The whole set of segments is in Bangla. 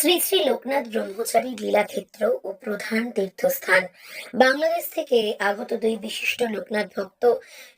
শ্রী শ্রী লোকনাথ ব্রহ্মচারী লীলাক্ষেত্র ও প্রধান তীর্থস্থান। বাংলাদেশ থেকে আগত দুই বিশিষ্ট লোকনাথ ভক্ত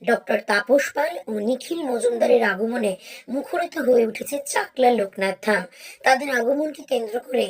ডক্টর তাপস পাল ও নিখিল মজুমদারের আগমনে মুখরিত হয়ে উঠেছে চাকলা লোকনাথ ধাম। তাদের আগমনকে কেন্দ্র করে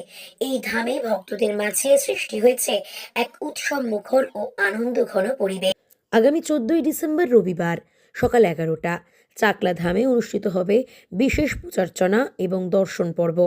এই ধামে ভক্তদের মাঝে সৃষ্টি হয়েছে এক উৎসব মুখর ও আনন্দ ঘন পরিবেশ। আগামী 14ই ডিসেম্বর রবিবার সকাল 11টা চাকলা ধামে অনুষ্ঠিত হবে বিশেষ পূজার্চনা এবং দর্শন পর্ব।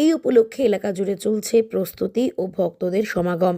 এই উপলক্ষে এলাকা জুড়ে চলছে প্রস্তুতি ও ভক্তদের সমাগম।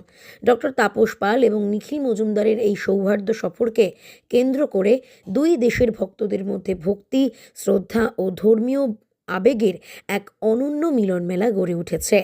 ডক্টর তাপস পাল এবং নিখিল মজুমদারের এই সৌহার্দ্য সফরকে কেন্দ্র করে দুই দেশের ভক্তদের মধ্যে ভক্তি, শ্রদ্ধা ও ধর্মীয় আবেগের এক অনন্য মিলন মেলা গড়ে উঠেছে।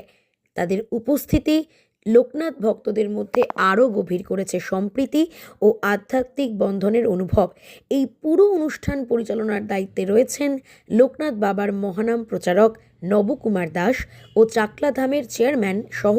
তাদের উপস্থিতি লোকনাথ ভক্তদের মধ্যে আরও গভীর করেছে সম্প্রীতি ও আধ্যাত্মিক বন্ধনের অনুভব। এই পুরো অনুষ্ঠান পরিচালনার দায়িত্বে রয়েছেন লোকনাথ বাবার মহানাম প্রচারক নবকুমার দাস ও চাকলা ধামের চেয়ারম্যান সহ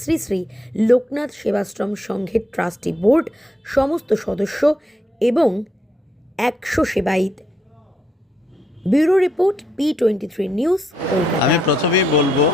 শ্রী শ্রী লোকনাথ সেবাশ্রম সংঘের ট্রাস্টি বোর্ড, সমস্ত সদস্য এবং 100 সেবায়িত। Bureau report P23 news, Kolkata. আমি প্রথমেই বলবো,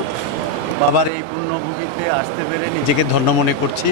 বাবার এই পুণ্যভূমিতে আসতে পেরে নিজেকে ধন্য মনে করছি।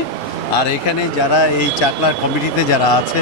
আর এখানে যারা এই চাকলার কমিটিতে যারা আছে,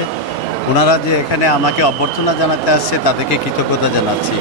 ওনারা যে এখানে আমাকে অভ্যর্থনা জানাতে আসছে, তাদেরকে কৃতজ্ঞতা জানাচ্ছি।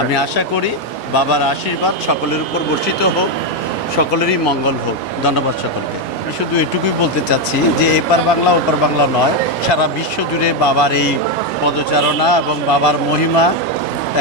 আমি আশা করি বাবার আশীর্বাদ সকলের উপর বর্ষিত হোক, সকলেরই মঙ্গল হোক। ধন্যবাদ সকলকে। আমি শুধু এটুকুই বলতে চাচ্ছি যে এপার বাংলা ওপার বাংলা নয়, সারা বিশ্ব জুড়ে বাবার এই পদচারণা এবং বাবার মহিমা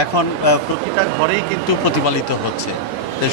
এখন প্রতিটা ঘরেই কিন্তু প্রতিপালিত হচ্ছে।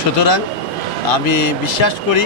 সুতরাং আমি বিশ্বাস করি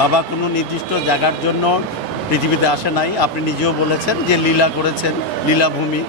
বাবা কোনো নির্দিষ্ট জায়গার জন্য পৃথিবীতে আসে নাই। আপনি নিজেও বলেছেন যে লীলা করেছেন, লীলাভূমি।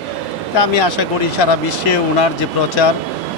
তা আমি আশা করি সারা বিশ্বে ওনার যে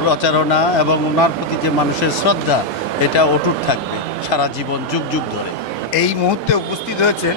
প্রচারণা এবং ওনার প্রতি যে মানুষের শ্রদ্ধা, এটা অটুট থাকবে সারা জীবন, যুগ যুগ ধরে। এই মুহূর্তে উপস্থিত হয়েছেন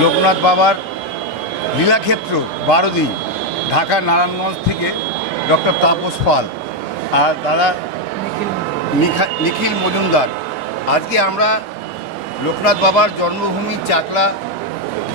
লোকনাথ বাবার লীলাক্ষেত্র বারোদি, ঢাকা নারায়ণগঞ্জ থেকে ডক্টর তাপস পাল আর দাদা নিখিল মজুমদার। আজকে আমরা লোকনাথ বাবার জন্মভূমি চাকলা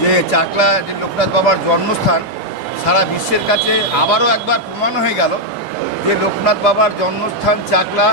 যে লোকনাথ বাবার জন্মস্থান, সারা বিশ্বের কাছে আবারও একবার প্রমাণ হয়ে গেল যে লোকনাথ বাবার জন্মস্থান চাকলা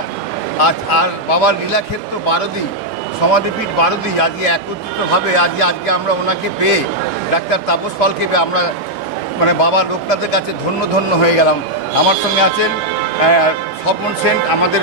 আর বাবার লীলাক্ষেত্র বারোদি, সমাধিপীঠ বারোদি, আজকে একত্রিতভাবে আজকে আমরা ওনাকে পেয়ে, ডাক্তার তাপস পালকে পেয়ে আমরা বাবা লোকনাথের কাছে ধন্য হয়ে গেলাম। আমার সঙ্গে আছেন স্বপন সেন, আমাদের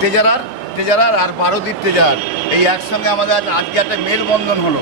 ট্রেজারার আর বারোদির ট্রেজারার। এই একসঙ্গে আমাদের আজকে একটা মেলবন্ধন হলো।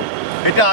এটা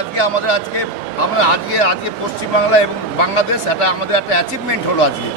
আজকে পশ্চিমবাংলা এবং বাংলাদেশ আমাদের একটা অ্যাচিভমেন্ট হলো। আজকে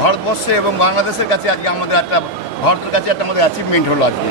ভারতবর্ষে এবং বাংলাদেশের কাছে ভারতের কাছে আমাদের অ্যাচিভমেন্ট হলো আজকে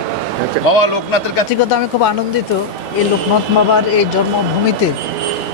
বাবা লোকনাথের কাছে। আমি খুব আনন্দিত এই লোকনাথ বাবার এই জন্মভূমিতে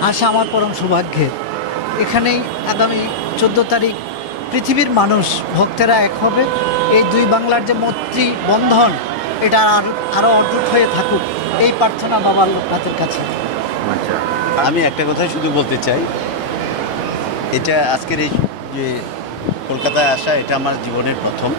আসা আমার পরম সৌভাগ্যের। এখানেই আগামী 14 তারিখ পৃথিবীর মানুষ ভক্তেরা এক হবে। এই দুই বাংলার যে মৈত্রী বন্ধন, এটা আরও অটুট হয়ে থাকুক, এই প্রার্থনা বাবা লোকনাথের কাছে। আচ্ছা, আমি একটা কথাই শুধু বলতে চাই, এটা আজকের এই যে কলকাতায় আসা, এটা আমার জীবনের প্রথম।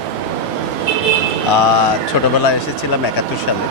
ছোটোবেলায় এসেছিলাম 71 সালে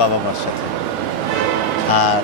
বাবা মার সাথে, আর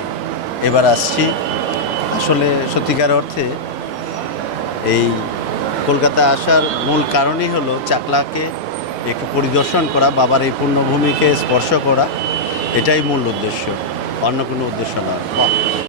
এবার আসছি। আসলে সত্যিকার অর্থে এই কলকাতা আসার মূল কারণই হলো চাকলাকে একটু পরিদর্শন করা, বাবার এই পুণ্যভূমিকে স্পর্শ করা। এটাই মূল উদ্দেশ্য, অন্য কোনো উদ্দেশ্য নয়।